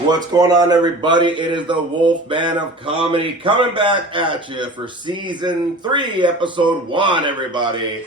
What's going on, everybody? It is the Wolfman of Comedy coming back at you for season 3, episode 1, everybody.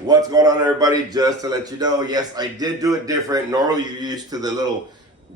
What's going on, everybody? Just to let you know, yes, I did do it different. Normally, you're used to the little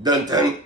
dun-dun,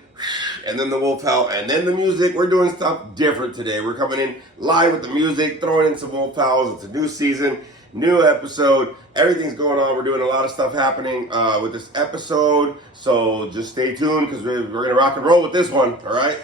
and then the wolf howl, and then the music. We're doing stuff different today. We're coming in live with the music, throwing in some wolf howls. It's a new season, new episode. Everything's going on. We're doing a lot of stuff happening with this episode. So just stay tuned because we're going to rock and roll with this one, all right?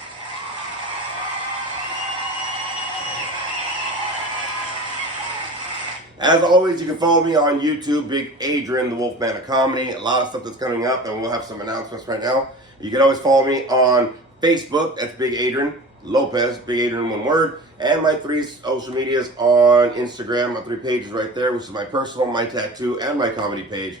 As always, you can follow me on YouTube, Big Adrian, the Wolfman of Comedy. A lot of stuff that's coming up, and we'll have some announcements right now. You can always follow me on Facebook. That's Big Adrian Lopez, Big Adrian, one word. And my 3 social medias on Instagram, my 3 pages right there, which is my personal, my tattoo, and my comedy page.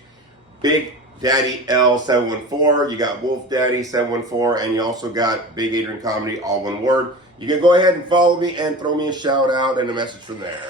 Big Daddy L714. You got Wolf Daddy 714, and you also got Big Adrian Comedy, all one word. You can go ahead and follow me and throw me a shout out and a message from there.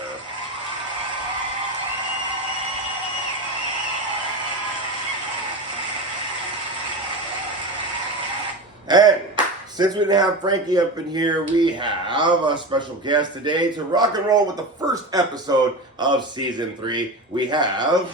And since we didn't have Frankie up in here, we have a special guest today to rock and roll with the first episode of season 3. We have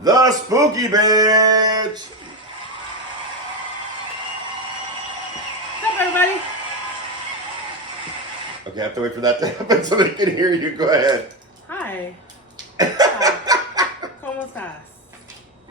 the Spooky Bitch. What's up, everybody? Okay, I have to wait for that to happen so they can hear you. Go ahead. Hi. Hi. ¿Cómo estás?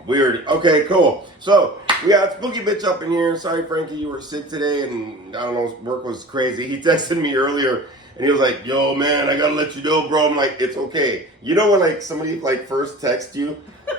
Weird. Okay, cool. So, we got Spooky Bitch up in here. Sorry, Frankie, you were sick today, and I don't know, work was crazy. He texted me earlier, and he was like, yo, man, I gotta let you know, bro. I'm like, it's okay. You know when, like, somebody, like, first texts you,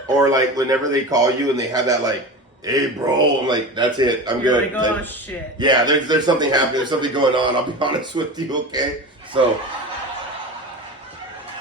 or, like, whenever they call you and they have that, like, hey, bro, I'm like, that's it. I'm You're good. like, oh, Like, shit. yeah, there's something happening. There's something going on. I'll be honest with you, okay? So,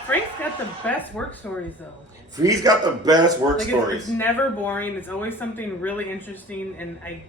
Frank's got the best work stories, though. he's got the best work Like, stories. it's never boring. It's always something really interesting, and I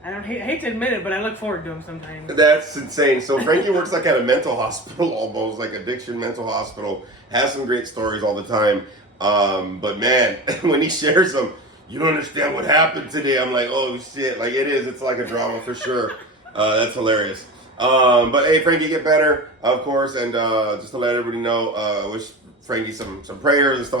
don't hate to admit it, but I look forward to them sometimes. That's insane. So Frankie works like at a mental hospital, almost like addiction mental hospital. Has some great stories all the time. But man, when he shares them, you don't understand what happened today. I'm like, oh shit, like it is. It's like a drama for sure. That's hilarious. But hey, Frankie, get better, of course. And just to let everybody know, wish Frankie some prayers and stuff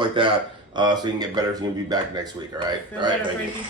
like that, so he can get better. So he can be back next week. All right. Feel All right, better, Frankie. Frankie.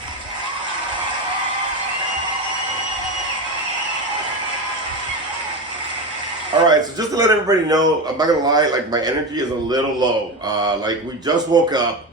All right, so just to let everybody know, I'm not gonna lie, like my energy is a little low. Like we just woke up,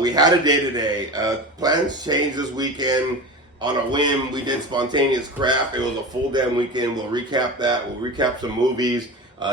we had a day today. Plans changed this weekend on a whim. We did spontaneous crap. It was a full damn weekend. We'll recap that. We'll recap some movies,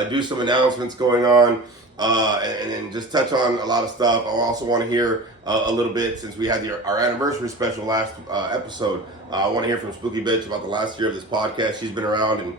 do some announcements going on, and then just touch on a lot of stuff. I also want to hear a little bit since we had our anniversary special last episode. I want to hear from Spooky Bitch about the last year of this podcast. She's been around and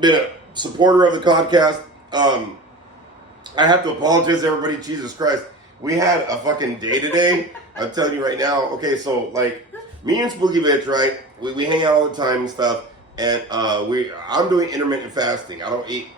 been a supporter of the podcast. I have to apologize to everybody. Jesus Christ. We had a fucking day today. I'm telling you right now. Okay, so like me and Spooky Bitch, right? We hang out all the time and stuff. And I'm doing intermittent fasting. I don't eat,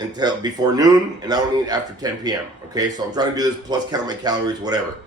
until before noon, and I don't eat after 10 p.m. Okay, so I'm trying to do this plus count my calories, whatever.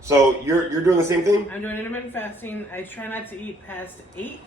So you're doing the same thing? I'm doing intermittent fasting. I try not to eat past 8.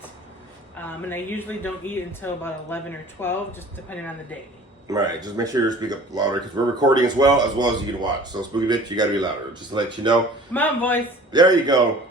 And I usually don't eat until about 11 or 12, just depending on the day. Right, just make sure you speak up louder because we're recording as well as you can watch. So Spooky Bitch, you got to be louder, just to let you know. Mom voice. There you go.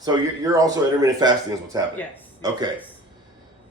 So you're also intermittent fasting is what's happening? Yes. Okay.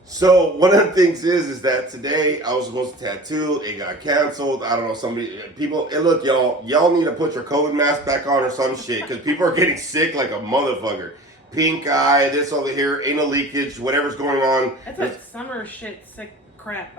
So one of the things is that today I was supposed to tattoo. It got canceled. I don't know, people, hey, look, y'all need to put your COVID mask back on or some shit because people are getting sick like a motherfucker. Pink eye, this over here, anal leakage, whatever's going on. That's like summer shit, sick crap.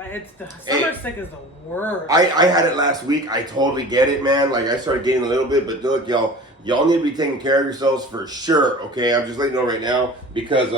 Summer sick is the worst. I had it last week. I totally get it, man. Like I started getting a little bit, but look, y'all need to be taking care of yourselves for sure. Okay, I'm just letting you know right now because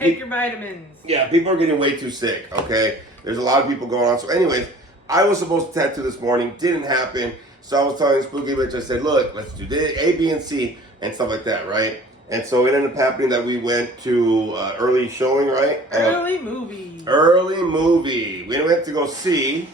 take your vitamins. Yeah, people are getting way too sick. Okay, there's a lot of people going on. So, anyways, I was supposed to tattoo this morning, didn't happen. So I was telling Spooky Bitch, I said, look, let's do this, A, B, and C, and stuff like that, right? And so it ended up happening that we went to early showing, right? Early movie. Early movie. We went to go see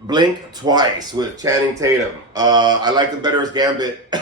Blink Twice with Channing Tatum. I liked it better as Gambit.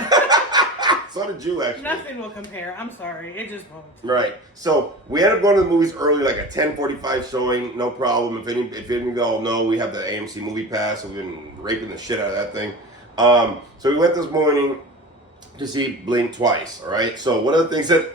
So did you, actually. Nothing will compare. I'm sorry. It just won't. Right. So we ended up going to the movies early, like a 10:45 showing, no problem. If any of you all know, we have the AMC Movie Pass, so we've been raping the shit out of that thing. So we went this morning to see Blink Twice, all right? So one of the things that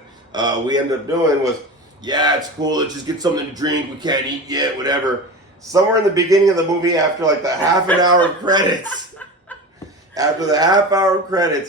we ended up doing was, yeah, it's cool, let's just get something to drink, we can't eat yet, whatever. Somewhere in the beginning of the movie, after like the half an hour of credits,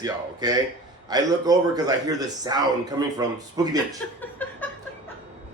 y'all, okay? I look over because I hear this sound coming from Spooky Bitch.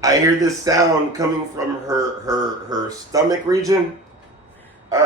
I hear this sound coming from her stomach region. I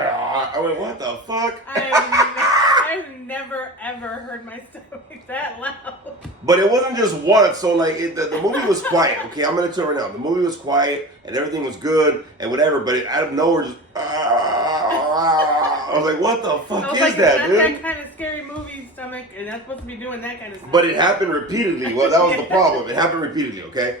went, what the fuck? I've never ever heard my stomach that loud. But it wasn't just once. So like the movie was quiet. Okay, I'm gonna tell you right now. The movie was quiet and everything was good and whatever. But it, out of nowhere, just I was like, what the fuck is like, that, dude? That kind of scary movie stomach, and that's supposed to be doing that kind of stuff. But it happened repeatedly. Well, that was the problem. It happened repeatedly. Okay,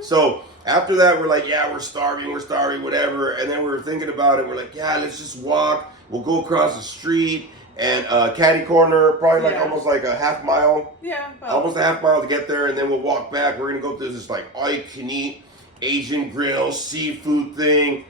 so after that, we're like, yeah, we're starving, whatever. And then we were thinking about it. We're like, yeah, let's just walk. We'll go across the street and catty corner, probably like almost like a half mile. Yeah. Almost a half mile to get there, and then we'll walk back. We're gonna go through this like all you can eat Asian grill seafood thing.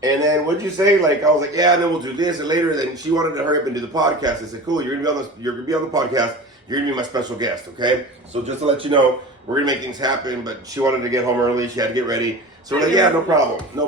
And then what'd you say? Like I was like, yeah, and then we'll do this and later. Then she wanted to hurry up and do the podcast. I said, cool, you're gonna be on the podcast. You're gonna be my special guest, okay? So just to let you know, we're gonna make things happen. But she wanted to get home early. She had to get ready. So we're like, yeah, no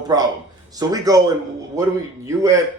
problem. So we go and what do we? You at?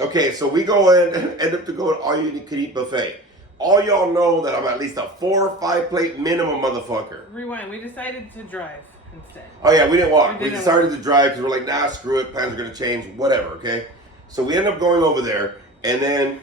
Okay, so we go in and end up to go to all you can eat buffet. All y'all know that I'm at least a 4 or 5 plate minimum motherfucker. Rewind. We decided to drive instead. Oh yeah, we didn't walk. We decided to drive because we're like, nah, screw it. Plans are gonna change. Whatever. Okay. So we end up going over there, and then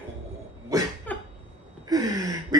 we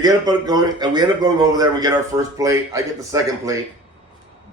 get up going, and we end up going over there. and We get our first plate. I get the second plate.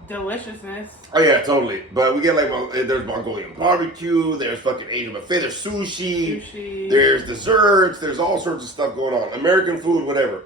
Deliciousness. Oh yeah, totally. But we get like there's Mongolian barbecue, there's fucking Asian buffet, there's sushi, there's desserts, there's all sorts of stuff going on. American food, whatever.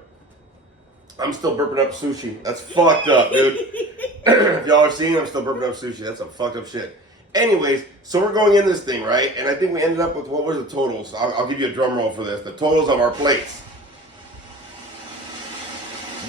I'm still burping up sushi. That's fucked up, dude. If y'all are seeing, I'm still burping up sushi. That's some fucked up shit. Anyways, so we're going in this thing, right? And I think we ended up with, what was the totals? I'll give you a drum roll for this. The totals of our plates.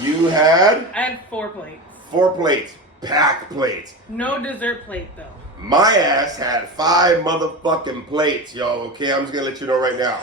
You had? I had 4 plates. 4 plates. Packed plates. No dessert plate, though. My ass had 5 motherfucking plates, y'all, okay? I'm just gonna let you know right now.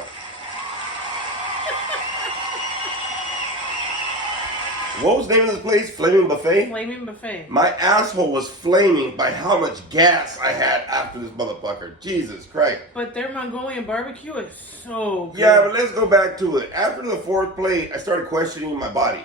What was the name of this place? Flaming Buffet? Flaming Buffet. My asshole was flaming by how much gas I had after this motherfucker. Jesus Christ. But their Mongolian barbecue is so good. Yeah, but let's go back to it. After the 4th plate, I started questioning my body.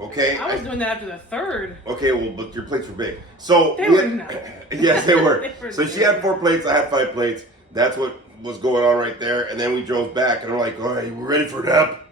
Okay? I was doing that after the 3rd. Okay, well, but your plates were big. So They were not. Yes, they were. They were So she big. had 4 plates, I had 5 plates. That's what was going on right there. And then we drove back, and I'm like, all right, we're ready for a nap?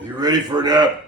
You ready for a nap?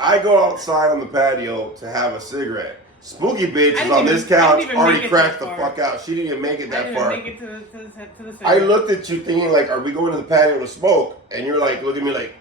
I go outside on the patio to have a cigarette. Spooky bitch is on this couch, already cracked the fuck out. She didn't even make it that far. I didn't make it to the I looked at you thinking like, are we going to the patio to smoke? And you're like, look at me like,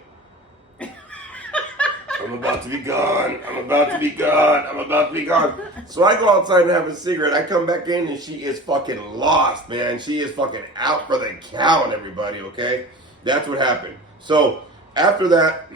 I'm about to be gone. I'm about to be gone. I'm about to be gone. So I go outside and have a cigarette. I come back in and she is fucking lost, man. She is fucking out for the count, everybody, okay? That's what happened. So after that,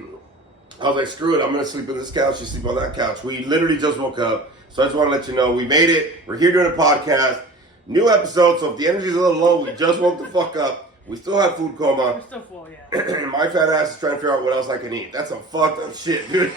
I was like, screw it. I'm going to sleep on this couch. You sleep on that couch. We literally just woke up. So I just want to let you know we made it. We're here doing a podcast. New episode. So if the energy's a little low, we just woke the fuck up. We still have food coma. We're still full, yeah. My fat ass is trying to figure out what else I can eat. That's some fucked up shit, dude.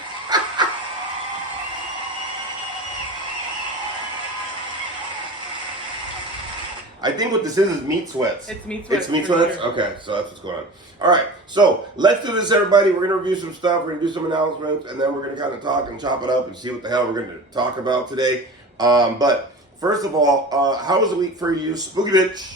I think what this is meat sweats. It's meat sweats. It's meat for sweats? sure. Okay, so that's what's going on. All right, so let's do this, everybody. We're going to review some stuff. We're going to do some announcements, and then we're going to kind of talk and chop it up and see what the hell we're going to talk about today. But first of all, how was the week for you, Spooky Bitch?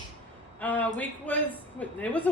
It was a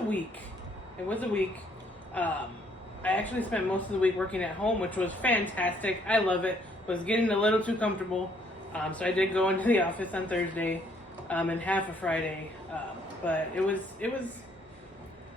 week. I actually spent most of the week working at home, which was fantastic. I love it. Was getting a little too comfortable. So I did go into the office on Thursday, and half of Friday. But it was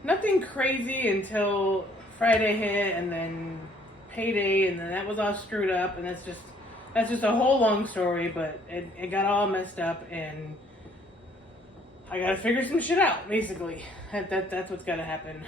nothing crazy until Friday hit, and then payday, and then that was all screwed up, and that's just a whole long story. But it got all messed up, and I gotta figure some shit out. Basically, that's what's gotta happen.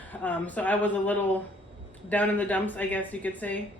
So I was a little down in the dumps, I guess you could say,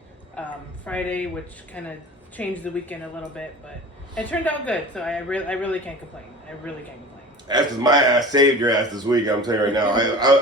Friday, which kind of changed the weekend a little bit, but it turned out good. So I really can't complain. I really can't complain. That's because my ass saved your ass this week, I'm telling you right now.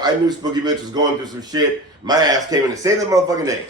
I knew Spooky Bitch was going through some shit. My ass came in to save the motherfucking day.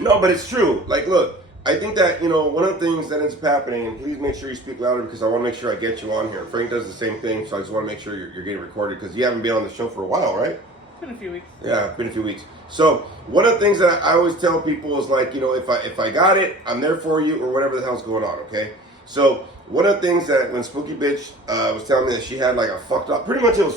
No, but it's true. Like, look, I think that, one of the things that ends up happening, and please make sure you speak louder because I want to make sure I get you on here. Frank does the same thing, so I just want to make sure you're getting recorded because you haven't been on the show for a while, right? It's been a few weeks. Yeah, it's been a few weeks. So one of the things that I always tell people is like, if I got it, I'm there for you or whatever the hell's going on, okay? So one of the things that when Spooky Bitch was telling me that she had like a fucked up, pretty much it was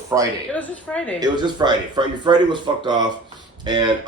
Friday. It was just Friday. It was just Friday. Friday was fucked off, and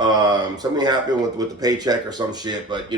something happened with the paycheck or some shit. But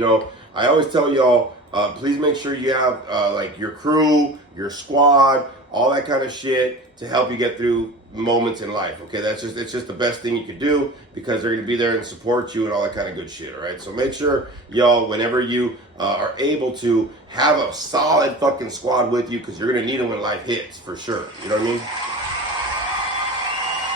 I always tell y'all, please make sure you have like your crew, your squad, all that kind of shit to help you get through moments in life. Okay, it's just the best thing you could do because they're gonna be there and support you and all that kind of good shit. All right, so make sure y'all, whenever you are able to, have a solid fucking squad with you because you're gonna need them when life hits for sure. You know what I mean?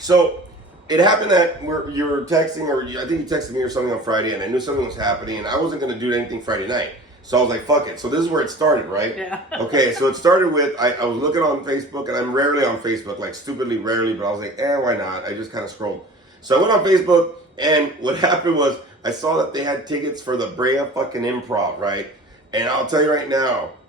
So it happened that you were texting, or I think you texted me or something on Friday, and I knew something was happening, and I wasn't going to do anything Friday night. So I was like, fuck it. So this is where it started, right? Yeah. Okay, so it started with, I was looking on Facebook, and I'm rarely on Facebook, like stupidly rarely, but I was like, why not? I just kind of scrolled. So I went on Facebook, and what happened was, I saw that they had tickets for the Brea fucking Improv, right? And I'll tell you right now,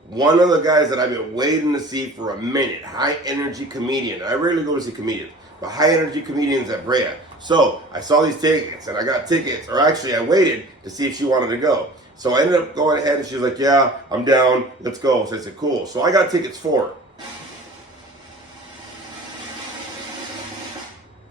one of the guys that I've been waiting to see for a minute, high energy comedian. I rarely go to see comedians, but high energy comedians at Brea. So I saw these tickets and I got tickets, or actually I waited to see if she wanted to go. So I ended up going ahead and she was like, yeah, I'm down, let's go. So I said, cool. So I got tickets for her.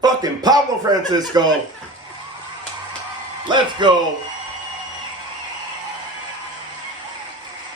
Fucking Pablo Francisco. Let's go.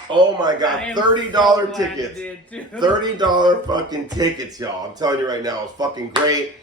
Oh my God, $30 tickets. $30 fucking tickets, y'all. I'm telling you right now, it was fucking great.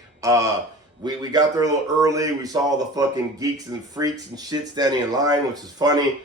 We got there a little early. We saw all the fucking geeks and freaks and shit standing in line, which is funny.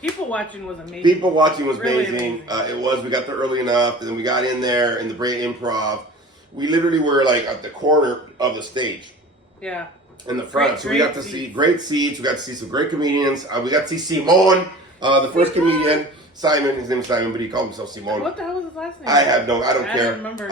People watching was amazing. People watching was Really amazing. amazing. It was. We got there early enough, and then we got in there in the Brea Improv. We literally were like at the corner of the stage. Yeah. In the front. Great, so we got to see great seats. We got to see some great comedians. We got to see Simon, the first comedian. Simon, his name is Simon, but he called himself Simon. What the hell was his last name? I don't care. don't remember.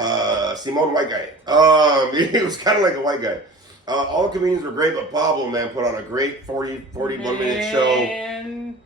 Simon, white guy. He was kind of like a white guy. All the comedians were great, but Pablo, man, put on a great 41 minute show. And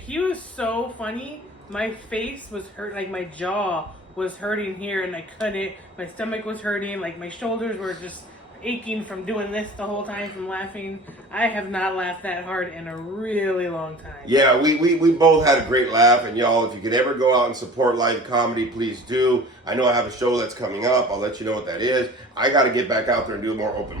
he was so funny. My face was hurt, like my jaw was hurting here, and I couldn't. My stomach was hurting, like my shoulders were just aching from doing this the whole time, from laughing. I have not laughed that hard in a really long time. Yeah, we both had a great laugh, and y'all, if you could ever go out and support live comedy, please do. I know I have a show that's coming up. I'll let you know what that is. I got to get back out there and do more open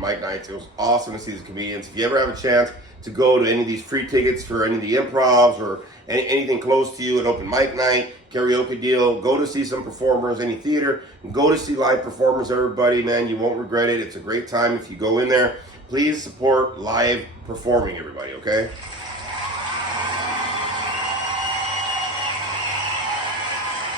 mic nights. It was awesome to see these comedians. If you ever have a chance to go to any of these free tickets for any of the improvs or anything close to you, an open mic night, karaoke deal, go to see some performers, any theater, go to see live performers, everybody, man, you won't regret it. It's a great time if you go in there. Please support live performing, everybody, okay?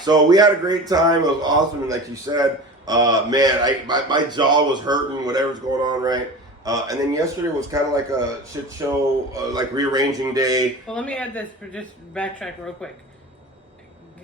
So we had a great time. It was awesome, and like you said, man, my jaw was hurting, whatever's going on, right? And then yesterday was kind of like a shit show, like rearranging day. Well, let me add this, for just backtrack real quick.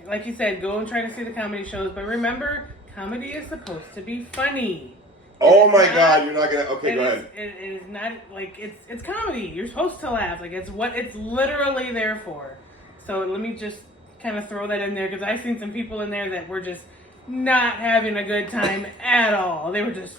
Like you said, go and try to see the comedy shows, but remember, comedy is supposed to be funny. Oh my God, you're not gonna. Okay, go ahead. It is not like it's comedy. You're supposed to laugh. Like it's what it's literally there for. So let me just kind of throw that in there, because I've seen some people in there that were just not having a good time at all. They were just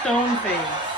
stone faced.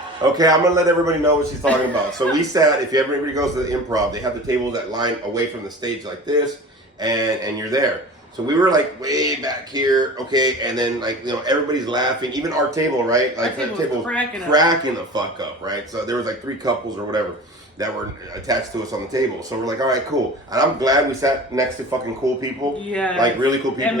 Okay, I'm gonna let everybody know what she's talking about. So we sat. If everybody goes to the improv, they have the tables that line away from the stage like this, and you're there. So we were like way back here, okay, and then like everybody's laughing, even our table, right? Like Our table was cracking the fuck up, right? So there was like 3 couples or whatever. that were attached to us on the table. So we're like, all right, cool. And I'm glad we sat next to fucking cool people. Yeah. Like really cool people.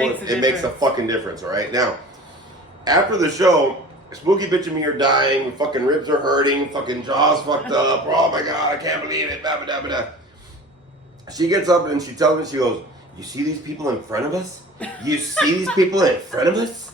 It makes a fucking difference, all right? Now, after the show, Spooky bitch and me are dying. Fucking ribs are hurting. Fucking jaws fucked up. Oh my God, I can't believe it. Blah, blah, blah, blah. She gets up and she tells me, she goes, you see these people in front of us? You see these people in front of us?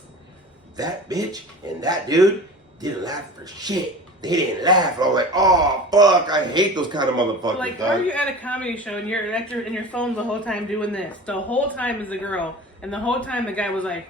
That bitch and that dude didn't laugh for shit. They didn't laugh. I was like, oh, fuck. I hate those kind of motherfuckers. Like, how are you at a comedy show and you're in your phone the whole time doing this? The whole time is the girl. And the whole time the guy was like,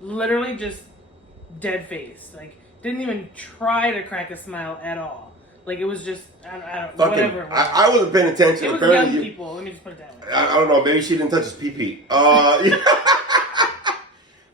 literally just dead face. Like, didn't even try to crack a smile at all. Like, it was just, I don't know, whatever it was. I wasn't paying attention. It was young people. Let me just put it that way. I don't know. Maybe she didn't touch his pee-pee.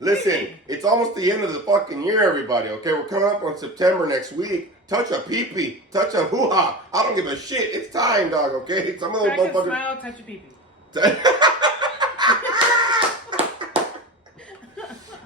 Listen, it's almost the end of the fucking year, everybody, okay? We're coming up on September next week. Touch a pee-pee. Touch a hoo-ha. I don't give a shit. It's time, dog, okay? Some of those motherfuckers... smile, touch a pee-pee.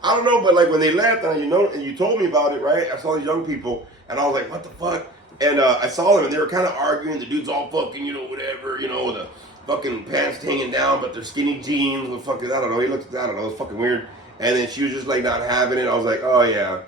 I don't know, but like when they left, and you told me about it, right? I saw these young people, and I was like, what the fuck? And I saw them, and they were kind of arguing. The dude's all fucking, whatever, the fucking pants hanging down, but they're skinny jeans with fucking, I don't know. He looked, I don't know, it was fucking weird. And then she was just like not having it. I was like, oh yeah.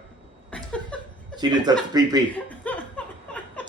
She didn't touch the pee-pee.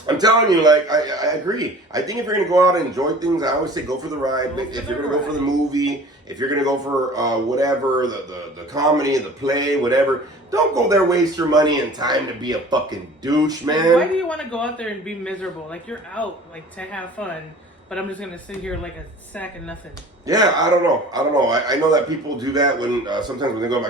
I'm telling you, like, I agree. I think if you're going to go out and enjoy things, I always say go for the ride. If you're going to go for the movie, if you're going to go for whatever, the comedy, the play, whatever, don't go there, waste your money and time to be a fucking douche, man. Why do you want to go out there and be miserable? Like, you're out, like, to have fun, but I'm just going to sit here like a sack of nothing. Yeah, I don't know. I know that people do that when, sometimes when they go to my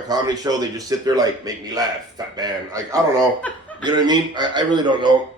comedy show, they just sit there like, make me laugh. That man. Like, I don't know. You know what I mean? I really don't know.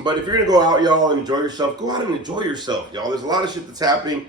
But if you're going to go out, y'all, and enjoy yourself, go out and enjoy yourself, y'all. There's a lot of shit that's happening.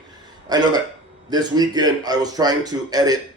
I know that this weekend I was trying to edit.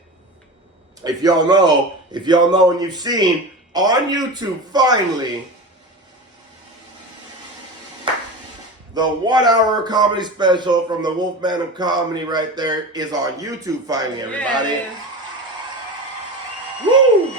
If y'all know and you've seen on YouTube, finally, the 1 hour comedy special from the Wolfman of Comedy right there is on YouTube finally, everybody. Yeah, woo!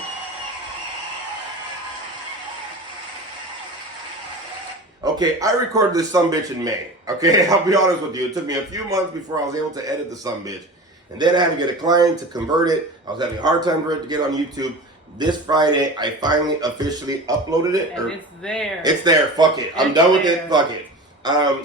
Okay, I recorded this sumbitch in May. Okay, I'll be honest with you. It took me a few months before I was able to edit the sumbitch. And then I had to get a client to convert it. I was having a hard time for it to get on YouTube. This Friday, I finally officially uploaded it. And it's there. It's there. Fuck it. I'm done with it. Fuck it.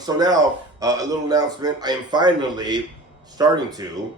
So now, a little announcement. I am finally starting to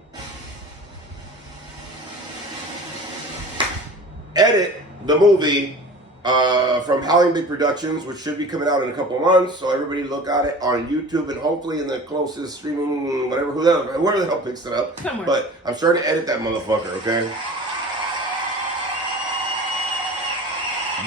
edit the movie from Howling Big Productions, which should be coming out in a couple of months. So everybody look at it on YouTube and hopefully in the closest streaming, whatever, whoever the hell picks it up. Somewhere. But I'm starting to edit that motherfucker, okay?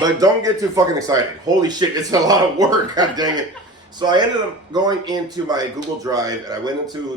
But don't get too fucking excited. Holy shit, it's a lot of work. God dang it. So I ended up going into my Google Drive and I went into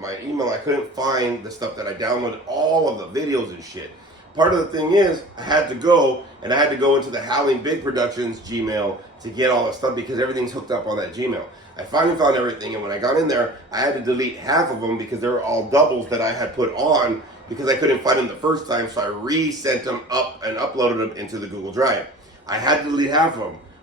my email. I couldn't find the stuff that I downloaded, all of the videos and shit. Part of the thing is, I had to go into the Howling Big Productions Gmail to get all the stuff because everything's hooked up on that Gmail. I finally found everything, and when I got in there, I had to delete half of them because they were all doubles that I had put on because I couldn't find them the first time, so I resent them up and uploaded them into the Google Drive. I had to delete half of them.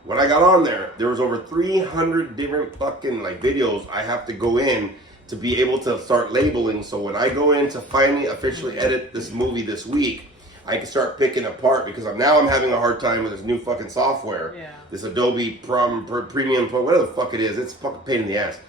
When I got on there was over 300 different fucking videos I have to go in to be able to start labeling, so when I go in to finally officially edit this movie this week, I can start picking apart because I'm having a hard time with this new fucking software. Yeah. This Adobe Premium, whatever the fuck it is. It's a fucking pain in the ass.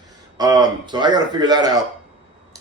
So I got to figure that out.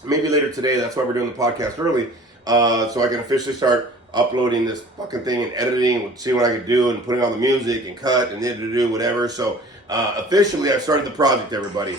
Maybe later today. That's why we're doing the podcast early. So I can officially start uploading this fucking thing and editing, see what I can do, and putting on the music and cut and do whatever. So officially, I started the project, everybody.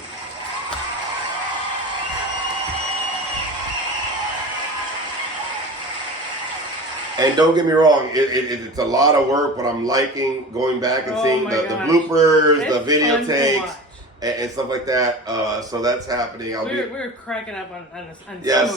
And don't get me wrong, it's a lot of work, but I'm liking going back and seeing the bloopers, the videotapes, and stuff like that. So that's happening. We're cracking up on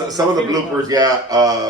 some of the bloopers,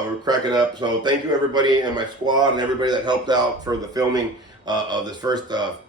we're cracking up. So thank you, everybody, and my squad, and everybody that helped out for the filming of this first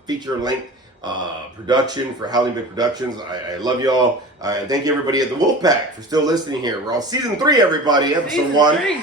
feature-length production for Howling Big Productions. I love y'all. And thank you, everybody at the Wolfpack, for still listening here. We're on Season 3, everybody, Episode 1. 3.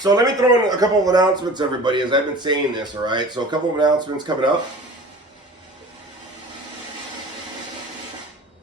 So let me throw in a couple of announcements, everybody, as I've been saying this, all right? So a couple of announcements coming up.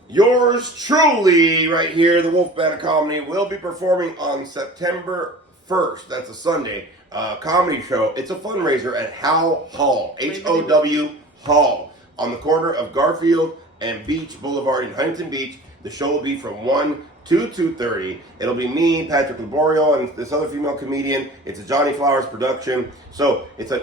Yours truly, right here, the Wolf Band of Comedy, will be performing on September 1st. That's a Sunday. Comedy show. It's a fundraiser at Howe Hall. H-O-W Hall. On the corner of Garfield and Beach Boulevard in Huntington Beach. The show will be from 1 to 2:30. It'll be me, Patrick Laborio, and this other female comedian. It's a Johnny Flowers production. So it's an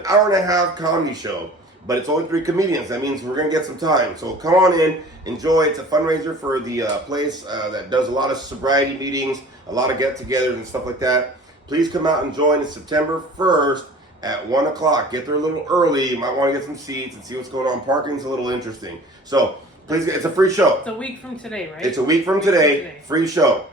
hour and a half comedy show. But it's only 3 comedians. That means we're going to get some time. So come on in, enjoy. It's a fundraiser for the place that does a lot of sobriety meetings, a lot of get-togethers and stuff like that. Please come out and join us September 1st at 1 o'clock. Get there a little early. You might want to get some seats and see what's going on. Parking's a little interesting. So please, it's a free show. It's a week from today, right? It's a week from today. Free show.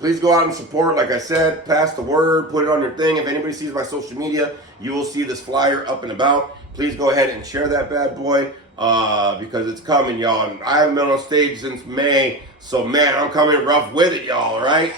Please go out and support. Like I said, pass the word, put it on your thing. If anybody sees my social media, you will see this flyer up and about. Please go ahead and share that bad boy because it's coming, y'all. And I haven't been on stage since May, so man, I'm coming rough with it, y'all, all right?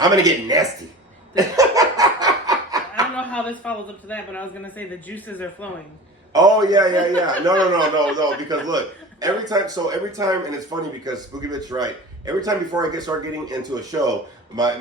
I'm going to get nasty. I don't know how this follows up to that, but I was going to say the juices are flowing. Oh, yeah. No, because look, every time, and it's funny because Spooky Bitch right. Every time before I start getting into a show, my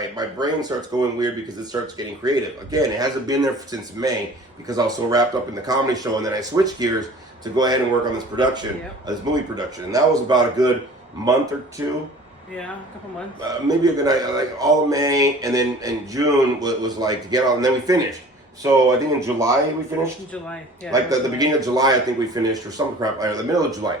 brain starts going weird because it starts getting creative. Again, it hasn't been there since May because I was so wrapped up in the comedy show, and then I switched gears to go ahead and work on this production, this movie production, and that was about a good month or two. Yeah, a couple months. Maybe a good like all of May, and then in June was like to get on, and then we finished. So I think in July we finished. In July, yeah. Like the beginning of July, I think we finished, or some crap, or the middle of July.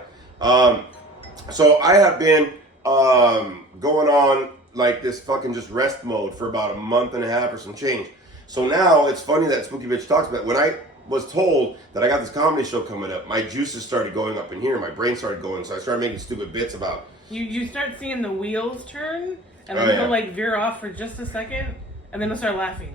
So I have been going on like this fucking just rest mode for about a month and a half or some change. So now it's funny that Spooky Bitch talks about it. When I was told that I got this comedy show coming up, my juices started going up in here. My brain started going, so I started making stupid bits about. You start seeing the wheels turn, and then he'll like veer off for just a second, and then he'll start laughing.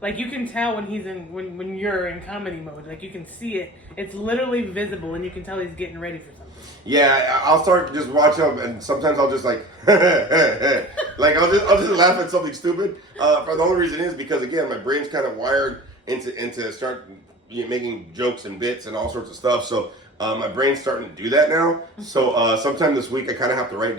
Like you can tell when he's when you're in comedy mode. Like you can see it. It's literally visible, and you can tell he's getting ready for something. Yeah, I'll start just watch him, and sometimes I'll just like, like I'll just laugh at something stupid. For the only reason is because again, my brain's kind of wired into start making jokes and bits and all sorts of stuff. So my brain's starting to do that now. So sometime this week, I kind of have to write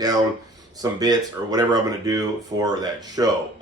down some bits or whatever I'm going to do for that show.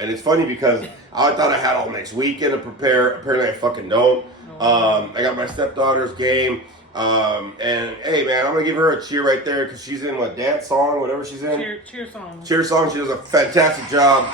And it's funny because I thought I had all next weekend to prepare. Apparently, I fucking don't. I got my stepdaughter's game. And hey, man, I'm gonna give her a cheer right there because she's in a dance song, whatever she's in. Cheer song. Cheer song. She does a fantastic job.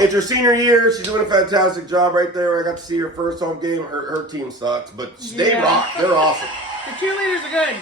It's her senior year. She's doing a fantastic job right there. I got to see her first home game. Her team sucks, but they rock. They're awesome. The cheerleaders are good.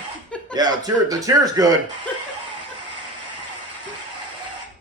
Yeah, the cheer's good.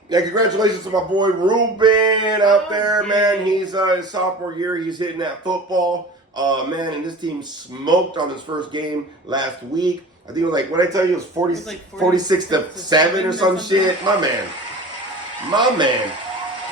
Yeah, congratulations to my boy Ruben out there, man. He's his sophomore year. He's hitting that football. Man, and this team smoked on his first game last week. I think it was like, what did I tell you? It was 46 to 7 or some shit. My man.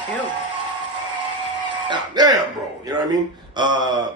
Ew. God damn, bro. You know what I mean?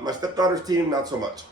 My stepdaughter's team, not so much.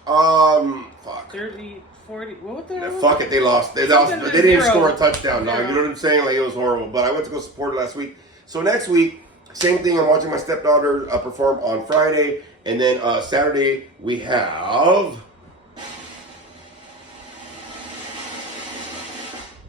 Fuck. 30, 40. What the hell? Fuck it, they lost. They didn't even score a touchdown, dog. You know what I'm saying? Like, it was horrible. But I went to go support it last week. So next week, same thing. I'm watching my stepdaughter perform on Friday. And then Saturday, we have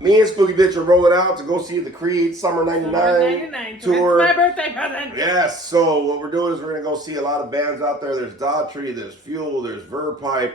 me and Spooky Bitch are rolling out to go see the Creed Summer 99 tour. It's my birthday present. Yes, so what we're doing is we're going to go see a lot of bands out there. There's Daughtry, there's Fuel, there's Verpipe,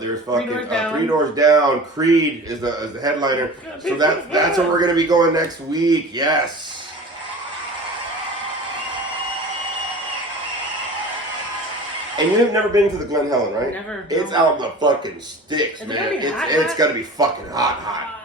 there's fucking Three Doors Down. Creed is the headliner. So that's where we're going to be going next week. Yes. And you've never been to the Glen Helen, right? Never. It's out in the fucking sticks, man. It's got to be fucking hot.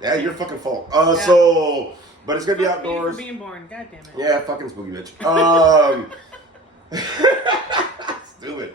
Yeah, you're fucking full. So, but it's gonna be outdoors. For being born, God damn it. Yeah, fucking Spooky Bitch. Stupid.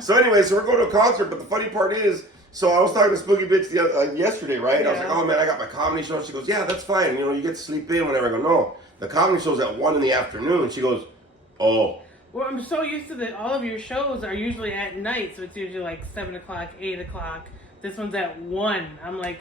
So anyway, so we're going to a concert, but the funny part is, so I was talking to Spooky Bitch yesterday, right? Yeah. I was like, oh man, I got my comedy show. She goes, yeah, that's fine. You know, you get to sleep in whenever. I go, no, the comedy show's at 1 in the afternoon. She goes, oh. Well, I'm so used to that all of your shows are usually at night, so it's usually like 7 o'clock, 8 o'clock. This one's at 1. I'm like,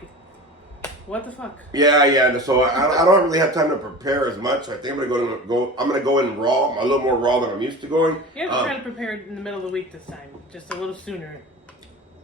What the fuck? Yeah. So I don't really have time to prepare as much. So I think I'm gonna go in raw, a little more raw than I'm used to going. You have to try to prepare it in the middle of the week this time, just a little sooner.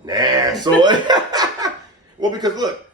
Nah. So well, because look.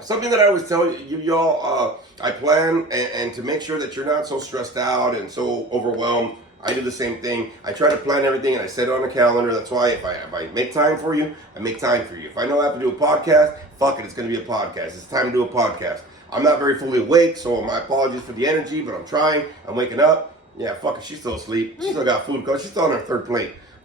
Something that I always tell y'all, I plan and to make sure that you're not so stressed out and so overwhelmed. I do the same thing. I try to plan everything and I set it on the calendar. That's why if I make time for you, I make time for you. If I know I have to do a podcast, fuck it, it's going to be a podcast. It's time to do a podcast. I'm not very fully awake, so my apologies for the energy, but I'm trying. I'm waking up. Yeah, fuck it, she's still asleep. She still got food because she's still on her third plate.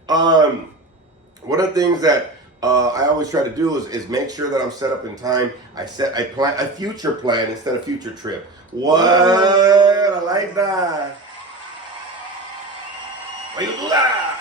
One of the things that I always try to do is make sure that I'm set up in time. I plan a future plan instead of future trip. What? I like that. Why you do that?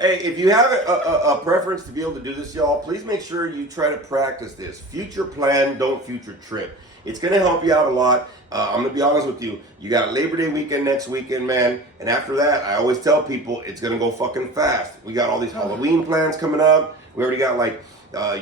Hey, if you have a preference to be able to do this, y'all, please make sure you try to practice this. Future plan, don't future trip. It's going to help you out a lot. I'm going to be honest with you. You got a Labor Day weekend next weekend, man. And after that, I always tell people it's going to go fucking fast. We got all these Halloween plans coming up. We already got like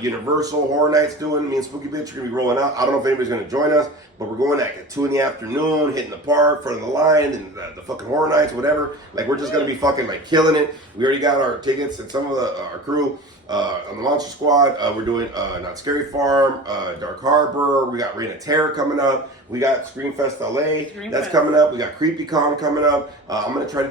Universal Horror Nights doing. Me and Spooky Bitch are going to be rolling out. I don't know if anybody's going to join us, but we're going at 2 in the afternoon, hitting the park, front of the line, and the fucking Horror Nights, whatever. Like, we're just going to be fucking like killing it. We already got our tickets and some of our crew. On the Monster Squad, we're doing Not Scary Farm, Dark Harbor. We got Reign of Terror coming up. We got Screamfest LA. That's coming up. We got CreepyCon coming up. I'm gonna try to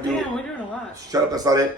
do. Yeah, we're doing a lot. Shut up, that's not it.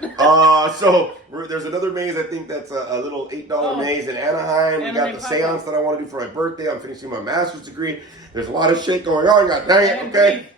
So there's another maze. I think that's a little $8 maze in Anaheim. We got the seance that I want to do for my birthday. I'm finishing my master's degree. There's a lot of shit going on. God dang it. Okay.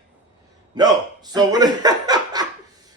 No. So what?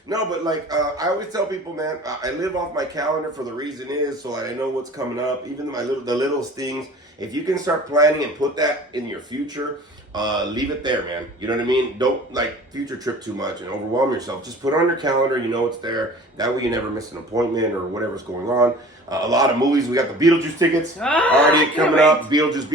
No, but like I always tell people, man, I live off my calendar for the reason is so I know what's coming up. Even the littlest things. If you can start planning and put that in your future, leave it there, man. You know what I mean? Don't like future trip too much and overwhelm yourself. Just put it on your calendar. You know it's there. That way you never miss an appointment or whatever's going on. A lot of movies. We got the Beetlejuice tickets already coming up. Beetlejuice.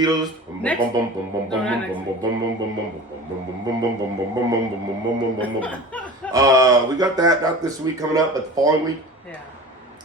We got that not this week coming up, but the following week. Yeah.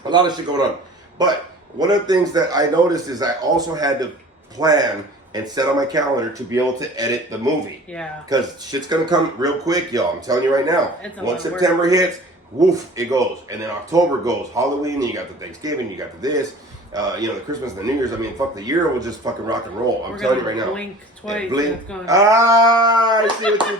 A lot of shit going on. But one of the things that I noticed is I also had to plan and set on my calendar to be able to edit the movie. Yeah. Because shit's gonna come real quick, y'all. I'm telling you right now. Once September work. hits, woof, it goes. And then October goes. Halloween, you got the Thanksgiving, you got the this. The Christmas and the New Year's. I mean, fuck, the year will just fucking rock and roll. I'm telling you right now. Blink twice. Blink. I see what you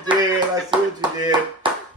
did. I see what you did.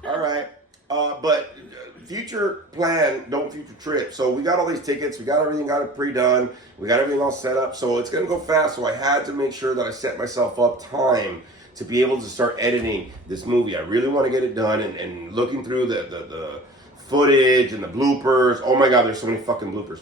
All right. But future plan, don't future trip. So we got all these tickets. We got everything got it pre-done. We got everything all set up. So it's going to go fast. So I had to make sure that I set myself up time to be able to start editing this movie. I really want to get it done and looking through the footage and the bloopers. Oh my God, there's so many fucking bloopers.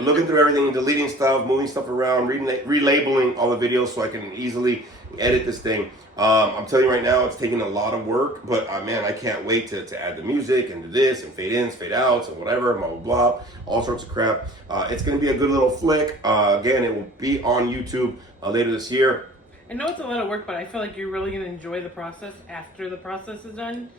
Looking through everything, deleting stuff, moving stuff around, relabeling all the videos so I can easily edit this thing. I'm telling you right now, it's taking a lot of work, but man, I can't wait to add the music and do this and fade ins, fade outs, and whatever, blah, blah, blah, all sorts of crap. It's going to be a good little flick. Again, it will be on YouTube later this year. I know it's a lot of work, but I feel like you're really going to enjoy the process after the process is done.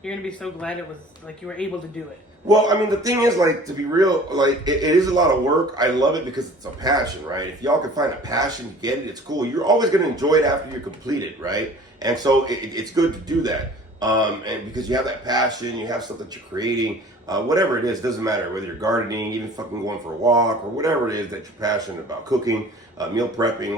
You're going to be so glad it was, like, you were able to do it. Well, I mean, the thing is, like, to be real, like, it is a lot of work. I love it because it's a passion, right? If y'all can find a passion to get it, it's cool. You're always going to enjoy it after you're completed, right? And so it's good to do that. And because you have that passion, you have stuff that you're creating, whatever it is, doesn't matter. Whether you're gardening, even fucking going for a walk, or whatever it is that you're passionate about, cooking, meal prepping,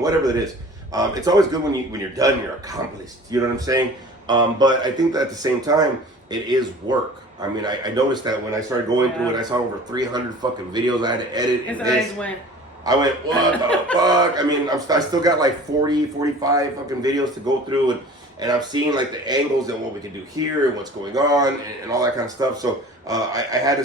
whatever it is. It's always good when you're done, you're accomplished. You know what I'm saying? But I think that at the same time, it is work. I mean, I noticed that when I started going through it, I saw over 300 fucking videos I had to edit. His eyes went. I went, what the fuck? I mean, I still got like 40, 45 fucking videos to go through, and I'm seeing like the angles and what we can do here and what's going on and all that kind of stuff. So I had to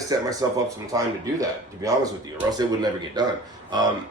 set myself up some time to do that, to be honest with you, or else it would never get done.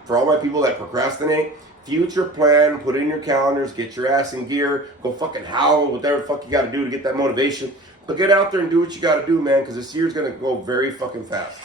For all my people that procrastinate, future plan, put it in your calendars, get your ass in gear, go fucking howl, whatever the fuck you got to do to get that motivation. But get out there and do what you got to do, man, because this year's going to go very fucking fast.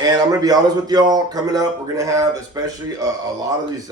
And I'm going to be honest with y'all, coming up, we're going to have especially a lot of these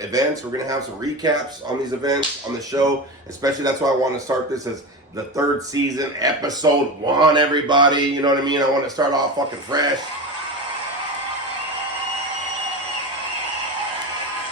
events. We're going to have some recaps on these events on the show. Especially that's why I want to start this as the 3rd season, episode 1, everybody. You know what I mean? I want to start off fucking fresh.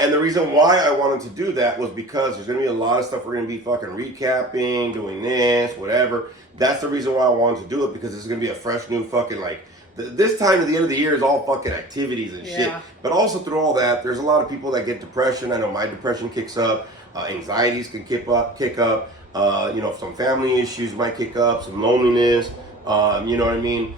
And the reason why I wanted to do that was because there's going to be a lot of stuff we're going to be fucking recapping, doing this, whatever. That's the reason why I wanted to do it, because this is going to be a fresh new fucking, like, this time at the end of the year is all fucking activities and shit. But also through all that, there's a lot of people that get depression. I know my depression kicks up. Anxieties can kick up. You know, some family issues might kick up, some loneliness. You know what I mean?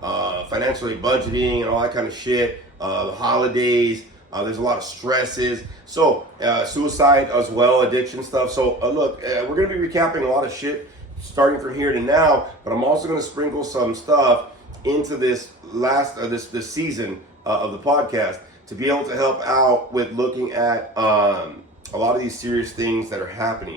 Financially budgeting and all that kind of shit. The holidays. There's a lot of stresses. So, suicide as well, addiction stuff. So, look, we're going to be recapping a lot of shit starting from here to now, but I'm also going to sprinkle some stuff into this this season of the podcast to be able to help out with looking at a lot of these serious things that are happening,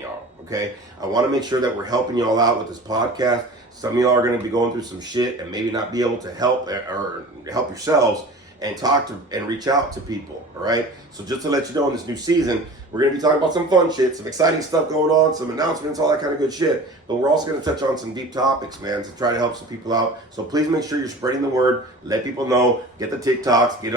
y'all. Okay? I want to make sure that we're helping y'all out with this podcast. Some of y'all are going to be going through some shit and maybe not be able to help or help yourselves and talk to and reach out to people, all right? So just to let you know, in this new season, we're going to be talking about some fun shit, some exciting stuff going on, some announcements, all that kind of good shit. But we're also going to touch on some deep topics, man, to try to help some people out. So please make sure you're spreading the word. Let people know. Get the TikToks. Get it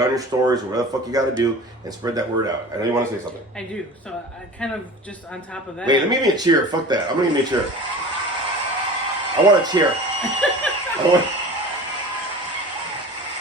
on your stories or whatever the fuck you got to do and spread that word out. I know you want to say something. I do. So I kind of just on top of that. Wait, let me give me a cheer. Fuck that. I'm going to give me a cheer. I want a cheer.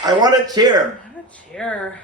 I want a cheer. Chair.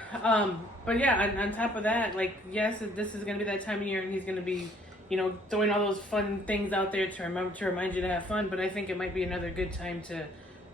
But yeah, on top of that, like, yes, this is going to be that time of year and he's going to be, you know, throwing all those fun things out there to remind you to have fun. But I think it might be another good time to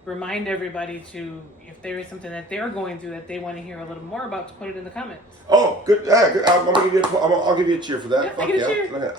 remind everybody to, if there is something that they're going through that they want to hear a little more about, to put it in the comments. Oh, good. Yeah, good. I'll give you a cheer for that. Yeah, Fuck I get a cheer. Go ahead.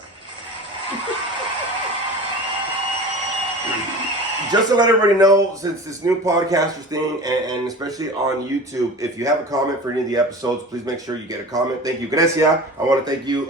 Just to let everybody know, since this new podcasters thing, and especially on YouTube, if you have a comment for any of the episodes, please make sure you get a comment. Thank you, Grecia. I want to thank you,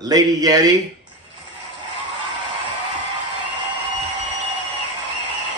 Lady Yeti.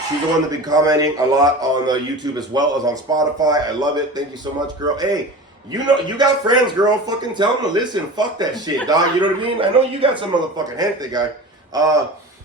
She's the one that's been commenting a lot on YouTube as well as on Spotify. I love it. Thank you so much, girl. Hey, you know, you got friends, girl. Fucking tell them to listen. Fuck that shit, dog. You know what I mean? I know you got some motherfucking gente, guy.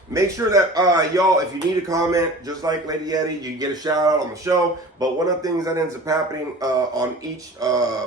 Make sure that, y'all, if you need a comment, just like Lady Yeti, you get a shout out on the show. But one of the things that ends up happening on each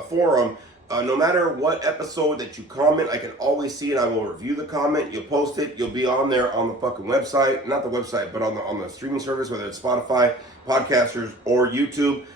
forum, no matter what episode that you comment, I can always see it. I will review the comment. You'll post it. You'll be on there on the fucking website. Not the website, but on the streaming service, whether it's Spotify, Podcasters, or YouTube.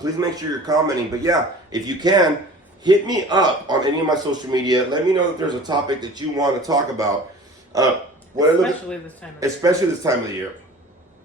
Please make sure you're commenting. But yeah, if you can, hit me up on any of my social media. Let me know that there's a topic that you want to talk about. Especially this time of the year.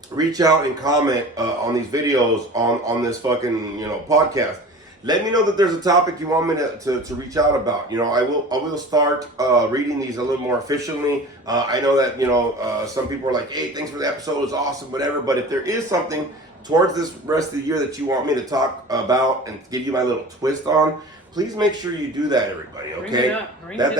Reach out and comment on these videos on this fucking, you know, podcast. Let me know that there's a topic you want me to reach out about. You know, I will start reading these a little more efficiently. I know that, you know, some people are like, hey, thanks for the episode, it was awesome, whatever. But if there is something towards this rest of the year that you want me to talk about and give you my little twist on, please make sure you do that, everybody. Okay, Bring it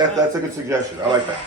up. That's a good suggestion. I like that.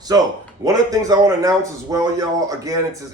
So, one of the things I want to announce as well, y'all, again, it's you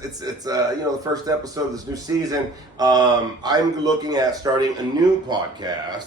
know, the first episode of this new season. I'm looking at starting a new podcast,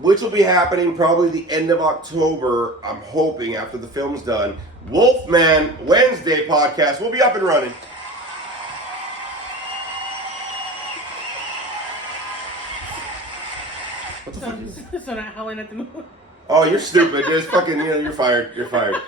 which will be happening probably the end of October, I'm hoping, after the film's done. Wolfman Wednesday podcast will be up and running. So not howling at the moon. Oh, you're stupid. It's fucking, you know, you're fired. You're fired.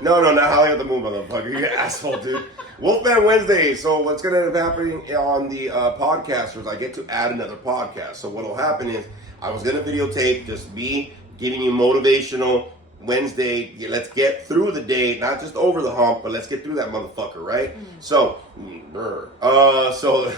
No, not howling at the moon, motherfucker. You're an asshole, dude. Wolfman Wednesday. So what's going to end up happening on the podcasters, I get to add another podcast. So what will happen is I was going to videotape just me giving you motivational Wednesday. Let's get through the day, not just over the hump, but let's get through that motherfucker, right? So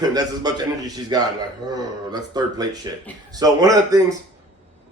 that's as much energy she's got. Like, that's third plate shit. So one of the things,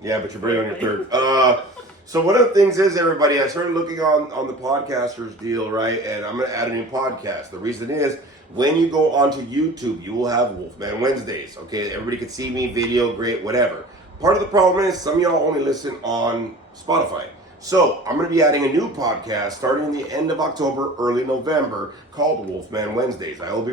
yeah, but you're bringing on your third. So one of the things is, everybody, I started looking on the podcasters deal, right? And I'm going to add a new podcast. The reason is, when you go onto YouTube, you will have Wolfman Wednesdays, okay? Everybody can see me, video, great, whatever. Part of the problem is some of y'all only listen on Spotify. So I'm going to be adding a new podcast starting the end of October, early November, called Wolfman Wednesdays. I will be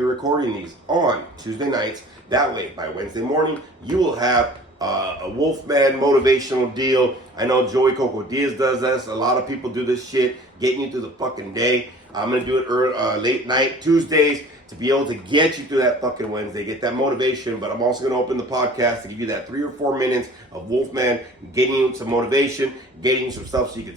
recording these on Tuesday nights. That way, by Wednesday morning, you will have a Wolfman motivational deal. I know Joey Coco Diaz does this. A lot of people do this shit, getting you through the fucking day. I'm gonna do it late night Tuesdays to be able to get you through that fucking Wednesday, get that motivation. But I'm also gonna open the podcast to give you that 3 or 4 minutes of Wolfman, getting you some motivation, getting you some stuff so you can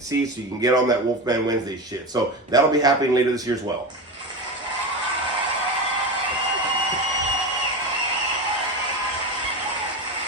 see, so you can get on that Wolfman Wednesday shit. So that'll be happening later this year as well.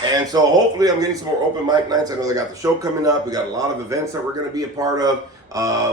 And so hopefully I'm getting some more open mic nights. I know they got the show coming up. We got a lot of events that we're going to be a part of.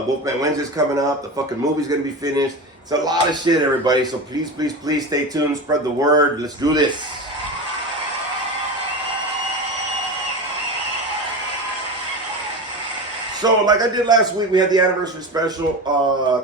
Wolfman Wednesday's coming up. The fucking movie's going to be finished. It's a lot of shit, everybody. So please, please, please stay tuned. Spread the word. Let's do this. So like I did last week, we had the anniversary special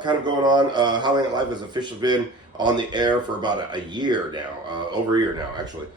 kind of going on. Howling at Life has officially been on the air for about a year now. Over a year now, actually.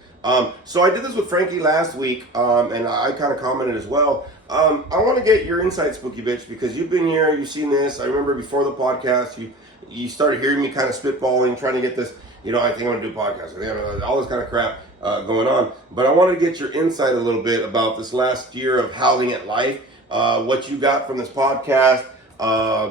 So I did this with Frankie last week, and I kind of commented as well. I want to get your insight, Spooky Bitch, because you've been here, you've seen this. I remember before the podcast, you started hearing me kind of spitballing, trying to get this, I think I'm going to do a podcast. I think all this kind of crap going on. But I want to get your insight a little bit about this last year of Howling at Life, what you got from this podcast,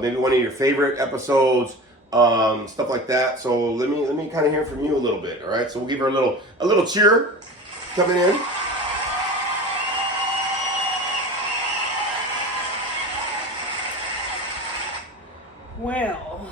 maybe one of your favorite episodes, stuff like that. So let me kind of hear from you a little bit. All right. So we'll give her a little cheer coming in. Well,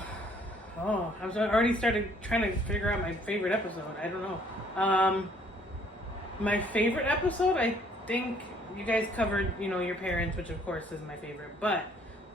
I was already started trying to figure out my favorite episode. I don't know. My favorite episode, I think you guys covered, your parents, which of course is my favorite. But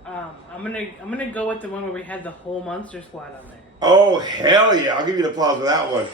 I'm gonna go with the one where we had the whole Monster Squad on there. Oh hell yeah! I'll give you the applause for that one.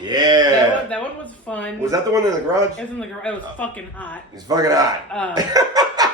Yeah. That one was fun. Was that the one in the garage? It was in the garage. It was fucking hot. It's fucking hot.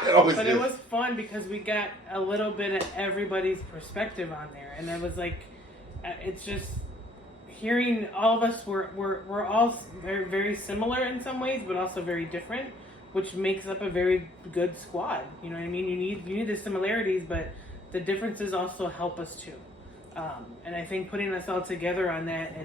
It was fun because we got a little bit of everybody's perspective on there, and it was like, it's just hearing all of us. We're all very, very similar in some ways, but also very different, which makes up a very good squad. You know what I mean? You need the similarities, but the differences also help us too. And I think putting us all together on that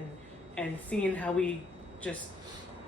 and seeing how we just,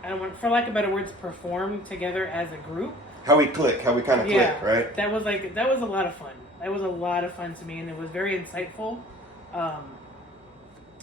I don't want, for lack of better words, perform together as a group. How we click, how we kind of click, right? That was a lot of fun. That was a lot of fun to me, and it was very insightful.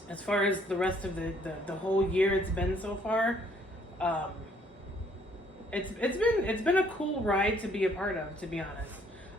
As far as the rest of the whole year it's been so far, it's been a cool ride to be a part of, to be honest.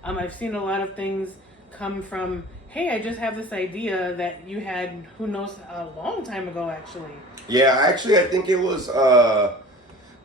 I've seen a lot of things come from, hey, I just have this idea that you had, who knows, a long time ago, actually. Yeah, actually, I think it was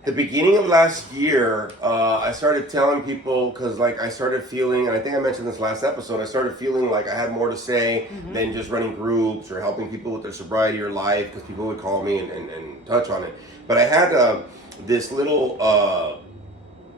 the beginning of last year. I started telling people, because I started feeling, and I think I mentioned this last episode, I started feeling like I had more to say than just running groups or helping people with their sobriety or life, because people would call me and touch on it. But I had this little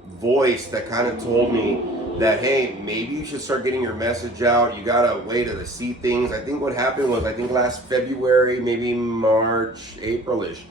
voice that kind of told me that, hey, maybe you should start getting your message out. You got a way to see things. I think what happened was, last February, maybe March, April-ish,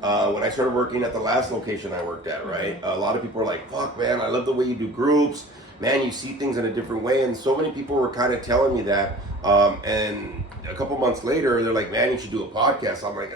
when I started working at the last location I worked at, right? A lot of people were like, fuck, man, I love the way you do groups. Man, you see things in a different way. And so many people were kind of telling me that. And a couple months later, they're like, man, you should do a podcast. I'm like,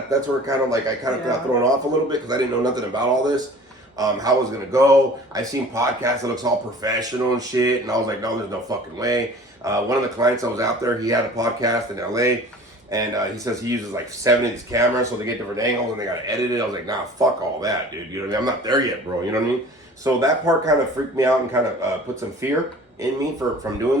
that's where I got thrown off a little bit because I didn't know nothing about all this. How it was going to go. I've seen podcasts that looks all professional and shit, and I was like, no, there's no fucking way. One of the clients I was out there, he had a podcast in LA, and he says he uses 7 of these cameras so they get different angles and they got to edit it. I was like, nah, fuck all that, dude. You know what I mean? I'm not there yet, bro. You know what I mean? So that part kind of freaked me out and kind of put some fear in me from doing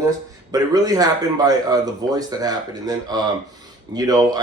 this. But it really happened by the voice that happened. And then, I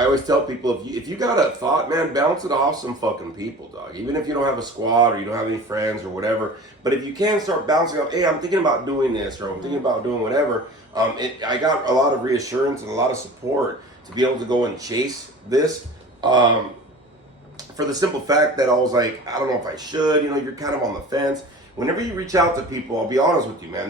always tell people, if you got a thought, man, bounce it off some fucking people, dog. Even if you don't have a squad or you don't have any friends or whatever. But if you can start bouncing off, hey, I'm thinking about doing this or I'm thinking about doing whatever. I got a lot of reassurance and a lot of support to be able to go and chase this. For the simple fact that I was like, I don't know if I should. You're kind of on the fence. Whenever you reach out to people, I'll be honest with you, man.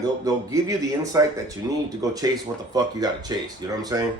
They'll give you the insight that you need to go chase what the fuck you got to chase. You know what I'm saying?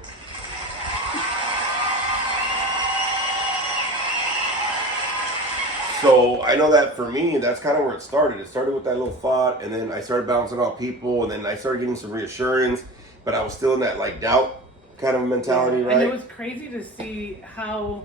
So I know that for me, that's kind of where it started. It started with that little thought, and then I started bouncing off people, and then I started getting some reassurance, but I was still in that doubt kind of mentality, right? And it was crazy to see how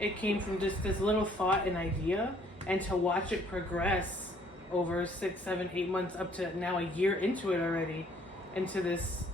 it came from just this little thought and idea, and to watch it progress over 6, 7, 8 months up to now a year into it already, into this.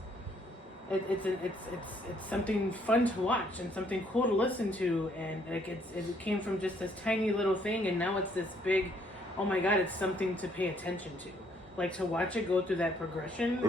It's something fun to watch and something cool to listen to, and like it came from just this tiny little thing, and now it's this big. Oh my God! It's something to pay attention to. Like to watch it go through that progression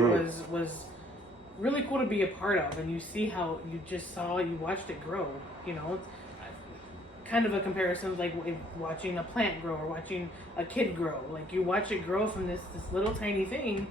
was really cool to be a part of, and you see how you watched it grow. You know, kind of a comparison like watching a plant grow or watching a kid grow. Like you watch it grow from this little tiny thing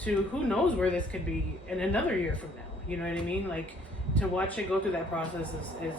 to who knows where this could be in another year from now. You know what I mean? Like to watch it go through that process is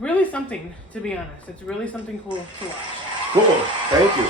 really something, to be honest. It's really something cool to watch. Cool. Thank you.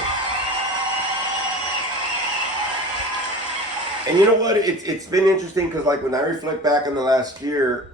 And you know what? It's been interesting because like when I reflect back on the last year,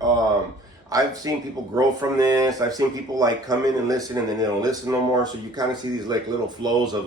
I've seen people grow from this. I've seen people like come in and listen and then they don't listen no more. So you kind of see these like little flows of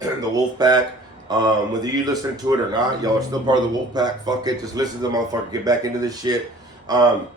the wolf pack. Whether you listen to it or not, y'all are still part of the wolf pack. Fuck it, just listen to the motherfucker. Get back into this shit. But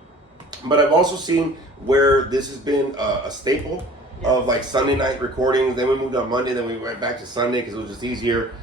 I've also seen where this has been a staple of like Sunday night recordings. Then we moved on Monday. Then we went back to Sunday because it was just easier.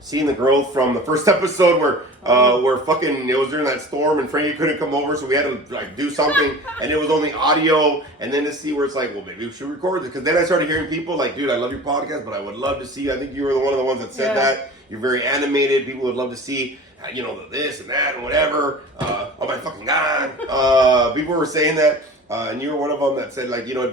Seeing the growth from the first episode where fucking it was during that storm and Frankie couldn't come over, so we had to like do something, and it was only audio. And then to see where it's like, well, maybe we should record this, because then I started hearing people like, dude, I love your podcast, but I would love to see. I think you were one of the ones that said that. You're very animated. People would love to see, you know, this and that and whatever. Oh my fucking God. People were saying that. And you were one of them that said, like, you know, it'd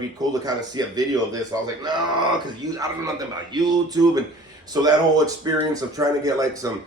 be cool to kind of see a video of this. I was like, no, because I don't know nothing about YouTube. And so that whole experience of trying to get, like, some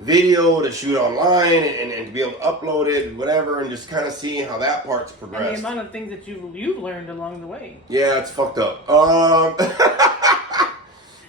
video to shoot online and to be able to upload it and whatever, and just kind of seeing how that part's progressed. And the amount of things that you've learned along the way. Yeah, it's fucked up.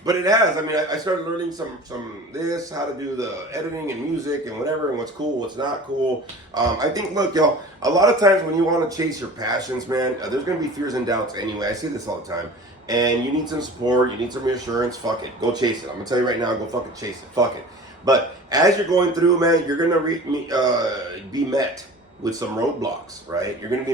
But it has. I mean, I started learning some how to do the editing and music and whatever, and what's cool, what's not cool. I think, look, y'all, a lot of times when you want to chase your passions, man, there's going to be fears and doubts anyway. I say this all the time. And you need some support, you need some reassurance, fuck it. Go chase it. I'm going to tell you right now, go fucking chase it. Fuck it. But as you're going through, man, you're going to be met with some roadblocks, right? You're going to be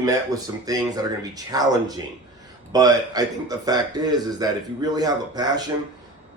met with some things that are going to be challenging. But I think the fact is that if you really have a passion,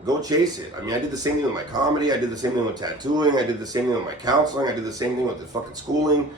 go chase it. I mean, I did the same thing with my comedy. I did the same thing with tattooing. I did the same thing with my counseling. I did the same thing with the fucking schooling,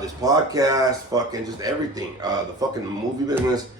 this podcast, fucking just everything, the fucking movie business.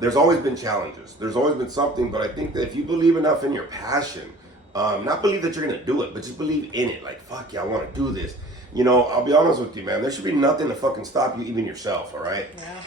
There's always been challenges. There's always been something. But I think that if you believe enough in your passion, not believe that you're going to do it, but just believe in it. Like, fuck yeah, I want to do this. You know, I'll be honest with you, man. There should be nothing to fucking stop you, even yourself, all right? Yeah.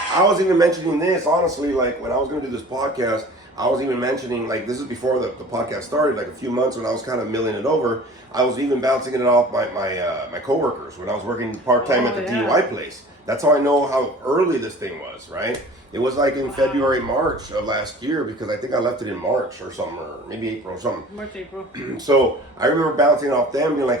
I was even mentioning this, honestly, like when I was going to do this podcast, I was even mentioning, like this is before the podcast started, like a few months when I was kind of milling it over, I was even bouncing it off my coworkers when I was working part-time at the DUI place. That's how I know how early this thing was, right? It was like in February, March of last year, because I think I left it in March or something, or maybe April or something. March, April. So I remember bouncing off them, being like,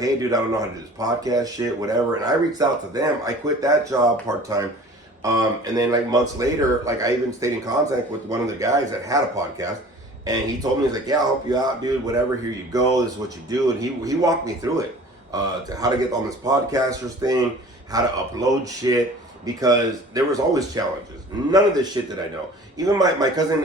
hey dude, I don't know how to do this podcast shit, whatever. And I reached out to them. I quit that job part-time. And then like months later, like I even stayed in contact with one of the guys that had a podcast, and he told me, he's like, yeah, I'll help you out, dude, whatever, here you go, this is what you do. And he walked me through it, to how to get on this podcasters thing, how to upload shit, because there was always challenges. None of this shit that I know. Even my cousin,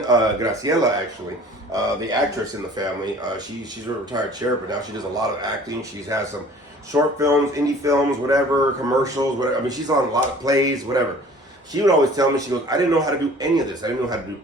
Graciela, actually, the actress in the family, she's a retired sheriff, but now she does a lot of acting. She has some short films, indie films, whatever, commercials, whatever. I mean, she's on a lot of plays, whatever. She would always tell me, she goes, I didn't know how to do any of this. I didn't know how to do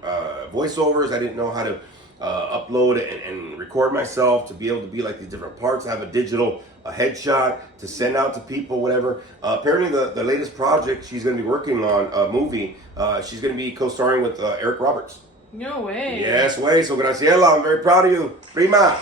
voiceovers. I didn't know how to upload and record myself to be able to be like these different parts. I have a digital headshot to send out to people, whatever. Apparently the latest project she's going to be working on, a movie, she's going to be co-starring with Eric Roberts. No way. Yes, way. So Graciela, I'm very proud of you. Prima.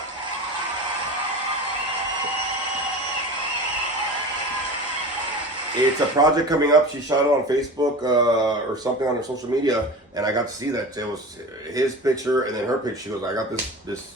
It's a project coming up. She shot it on Facebook or something on her social media, and I got to see that it was his picture and then her picture. She goes, I got this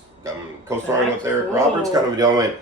co-starring with Eric Roberts kind of a deal. I went,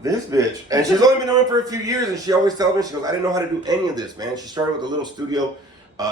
this bitch. And she's only been doing it for a few years, and she always tells me, she goes, I didn't know how to do any of this, man. She started with a little studio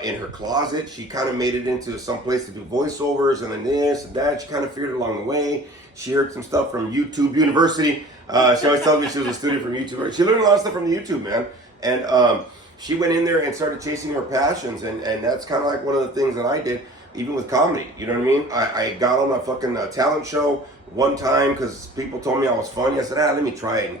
in her closet. She kind of made it into some place to do voiceovers and then this and that. She kind of figured it along the way. She heard some stuff from YouTube University. She always tells me she was a student from YouTube. She learned a lot of stuff from the YouTube, man. And she went in there and started chasing her passions. And that's kind of like one of the things that I did, even with comedy. You know what I mean? I got on a fucking talent show one time because people told me I was funny. I said, let me try it. And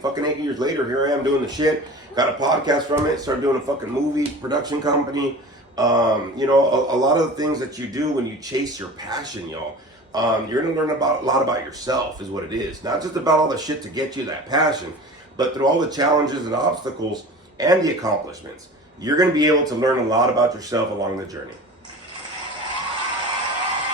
fucking 8 years later, here I am doing the shit. Got a podcast from it. Started doing a fucking movie production company. You know, a lot of the things that you do when you chase your passion, y'all, you're going to learn a lot about yourself is what it is. Not just about all the shit to get you that passion, but through all the challenges and obstacles and the accomplishments, you're going to be able to learn a lot about yourself along the journey.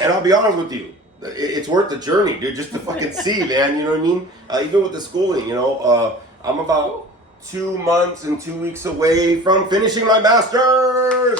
And I'll be honest with you, it's worth the journey, dude, just to fucking see, man, you know what I mean? Even with the schooling, you know, I'm about 2 months and 2 weeks away from finishing my master's.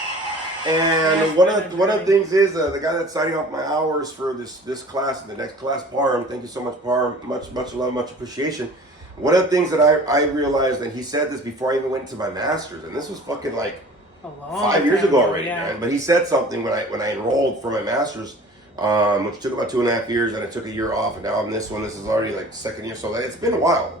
And one of the things is the guy that's signing off my hours for this class and the next class, Parham. Thank you so much, Parham. Much love, much appreciation. One of the things that I realized, and he said this before I even went into my master's, and this was fucking like 5 years ago already, man. But he said something when I enrolled for my master's, which took about 2.5 years, and I took a year off, and now I'm this one. This is already like second year, so it's been a while.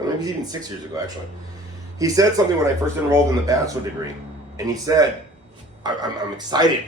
Maybe even 6 years ago, actually. He said something when I first enrolled in the bachelor degree, and he said, I'm excited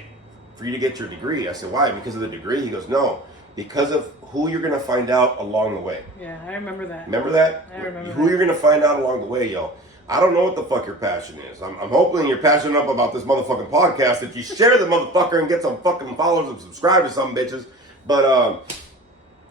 for you to get your degree. I said, why? Because of the degree? He goes, no, because of who you're going to find out along the way. Yeah, I remember that. Remember that? I remember who you're going to find out along the way, yo. I don't know what the fuck your passion is. I'm hoping you're passionate enough about this motherfucking podcast that you share the motherfucker and get some fucking followers and subscribe to some bitches. But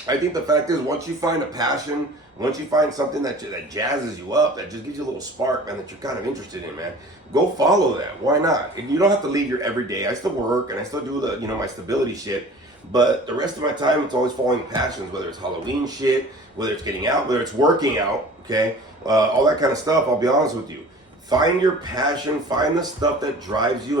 I think the fact is, once you find a passion, once you find something that jazzes you up, that just gives you a little spark, man, that you're kind of interested in, man, go follow that. Why not? And you don't have to leave your everyday. I still work and I still do the, you know, my stability shit. But the rest of my time, it's always following passions, whether it's Halloween shit, whether it's getting out, whether it's working out, okay? All that kind of stuff, I'll be honest with you. Find your passion, find the stuff that drives you,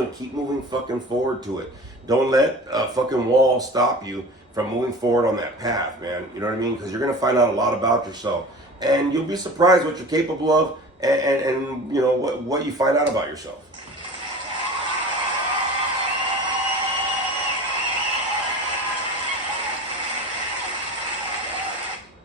and keep moving fucking forward to it. Don't let a fucking wall stop you from moving forward on that path, man. You know what I mean? Because you're going to find out a lot about yourself. And you'll be surprised what you're capable of and you know, what you find out about yourself.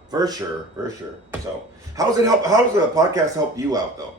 For sure. So, how does the podcast help you out, though?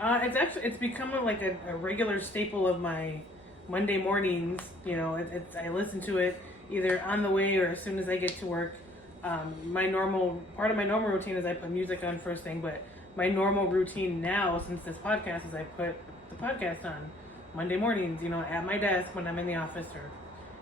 It's become like a regular staple of my Monday mornings. You know, I listen to it either on the way or as soon as I get to work. Part of my normal routine is I put music on first thing, but my normal routine now, since this podcast, is I put the podcast on Monday mornings. You know, at my desk when I'm in the office or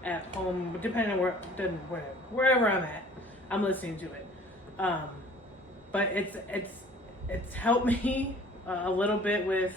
at home, depending on wherever I'm at, I'm listening to it. But it's helped me a little bit with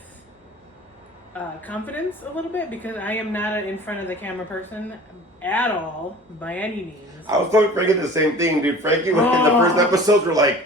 confidence a little bit, because I am not an in front of the camera person at all by any means. I was telling Frankie the same thing, dude. Frankie, in the first episodes, were like,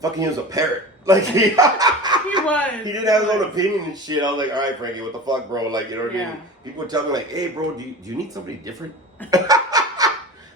fucking he was a parrot. Like, he was. He didn't have his own opinion and shit. I was like, all right, Frankie, what the fuck, bro? Like, you know what I mean? People would tell me, like, hey, bro, do you need somebody different?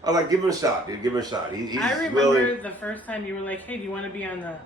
I'm like, give him a shot, dude. Give him a shot. He's I remember willing. the first time you were like, hey, do you want to be on the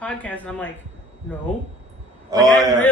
podcast? And I'm like, no. I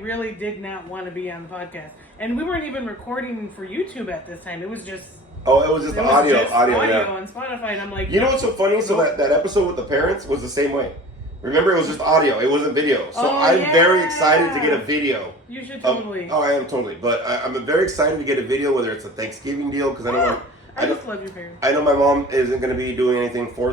really did not want to be on the podcast. And we weren't even recording for YouTube at this time. It was just... Oh, it was just audio yeah. on Spotify. And I'm like... You know what's so funny? So that episode with the parents was the same way. Remember, it was just audio. It wasn't video. So I'm very excited to get a video. You should totally. I am totally. But I'm very excited to get a video, whether it's a Thanksgiving deal, because I just love your parents. I know my mom isn't going to be doing anything for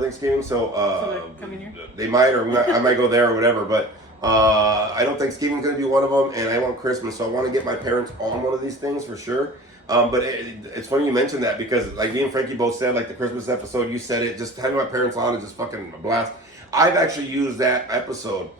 Thanksgiving, so coming here? They might, or I might go there or whatever, but I know Thanksgiving's going to be one of them, and I want Christmas, so I want to get my parents on one of these things for sure. But it's funny you mentioned that, because like me and Frankie both said, like the Christmas episode, you said it, just having my parents on is just fucking a blast. I've actually used that episode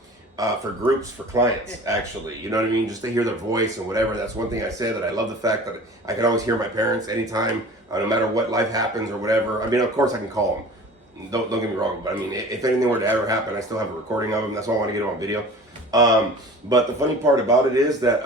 for groups, for clients, actually. You know what I mean? Just to hear their voice and whatever. That's one thing I say, that I love the fact that I can always hear my parents anytime, no matter what life happens or whatever. I mean, of course I can call them. Don't get me wrong. But I mean, if anything were to ever happen, I still have a recording of them. That's why I want to get them on video. But the funny part about it is that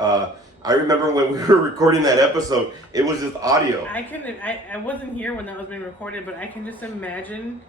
I remember when we were recording that episode, it was just audio. I wasn't here when that was being recorded, but I can just imagine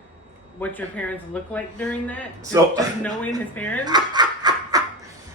what your parents look like during that? So- just knowing his parents.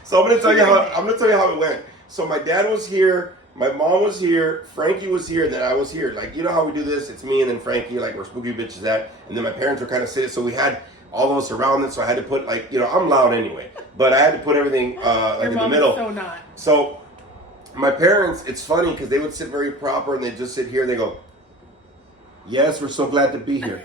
So I'm gonna tell you how it went. So my dad was here, my mom was here, Frankie was here, then I was here. Like, you know how we do this? It's me and then Frankie, like where Spooky Bitch is at, and then my parents were kind of sitting. So we had all of us around it. So I had to put like, you know, I'm loud anyway, but I had to put everything like Your in the mom middle. is so not. So my parents, it's funny because they would sit very proper and they just sit here and they go, "Yes, we're so glad to be here,"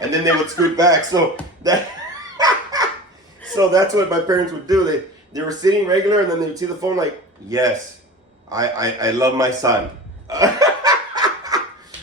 and then they would scoot back. So that's what my parents would do. They were sitting regular and then they would see the phone like, "Yes, I love my son."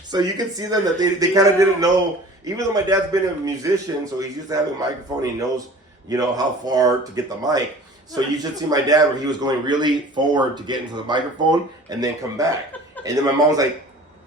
So you can see them that they kind of didn't know. Even though my dad's been a musician, so he's used to having a microphone. He knows, you know, how far to get the mic. So you should see my dad where he was going really forward to get into the microphone and then come back. And then my mom's like,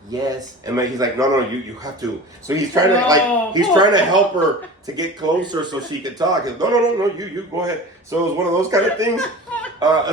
"Yes," and he's like, "No, you have to." So he's trying to he's trying to help her to get closer so she could talk. He's, no, you go ahead. So it was one of those kind of things.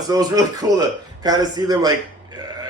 So it was really cool to kind of see them like,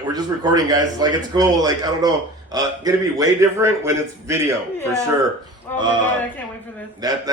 we're just recording, guys. Like, it's cool. Like, I don't know. Gonna be way different when it's video for sure. Oh my god, I can't wait for this. That's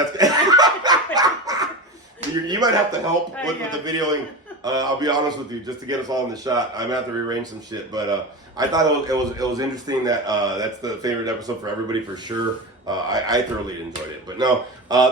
you might have to help with the videoing. I'll be honest with you, just to get us all in the shot. I'm gonna have to rearrange some shit, but I thought it was interesting that that's the favorite episode for everybody for sure. I thoroughly enjoyed it. But no,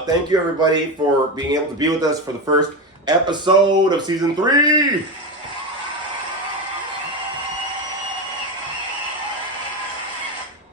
thank you everybody for being able to be with us for the first episode of season 3.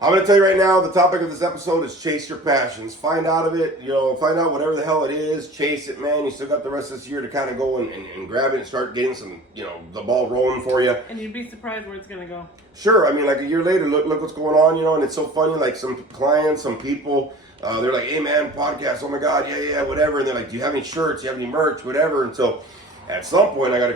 I'm going to tell you right now, the topic of this episode is chase your passions. Find out of it, find out whatever the hell it is. Chase it, man. You still got the rest of this year to kind of go and grab it and start getting some, the ball rolling for you. And you'd be surprised where it's going to go. Sure. I mean, like a year later, look what's going on, and it's so funny. Like some clients, some people, they're like, "Hey, man, podcast. Oh, my God. Yeah, whatever." And they're like, "Do you have any shirts? Do you have any merch? Whatever." And so at some point, I got to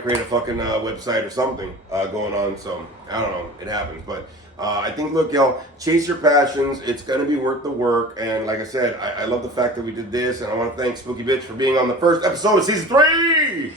create a fucking website or something going on. So I don't know. It happens. But I think, look, y'all, chase your passions. It's going to be worth the work. And like I said, I love the fact that we did this. And I want to thank Spooky Bitch for being on the first episode of season 3.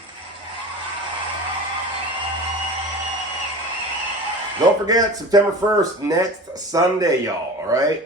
Don't forget, September 1st, next Sunday, y'all, all right?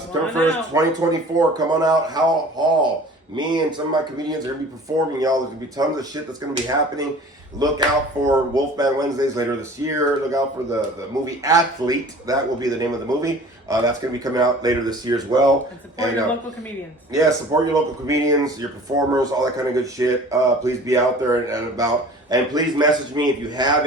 September 1st, 2024, come on out, Howell Hall. Me and some of my comedians are going to be performing, y'all. There's going to be tons of shit that's going to be happening. Look out for Wolfman Wednesdays later this year. Look out for the movie Athlete. That will be the name of the movie. That's going to be coming out later this year as well. And support your local comedians. Yeah, support your local comedians, your performers, all that kind of good shit. Please be out there and about. And please message me if you have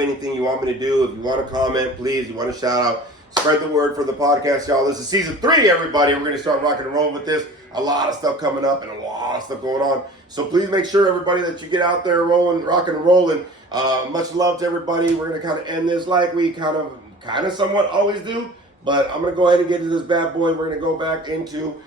anything you want me to do. If you want to comment, please. You want to shout out. Spread the word for the podcast, y'all. This is season 3, everybody. We're going to start rocking and rolling with this. A lot of stuff coming up and a lot of stuff going on. So please make sure, everybody, that you get out there rolling, rocking and rolling. Much love to everybody. We're going to kind of end this like we kind of somewhat always do. But I'm going to go ahead and get to this bad boy. We're going to go back into,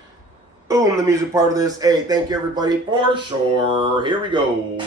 boom, the music part of this. Hey, thank you, everybody, for sure. Here we go.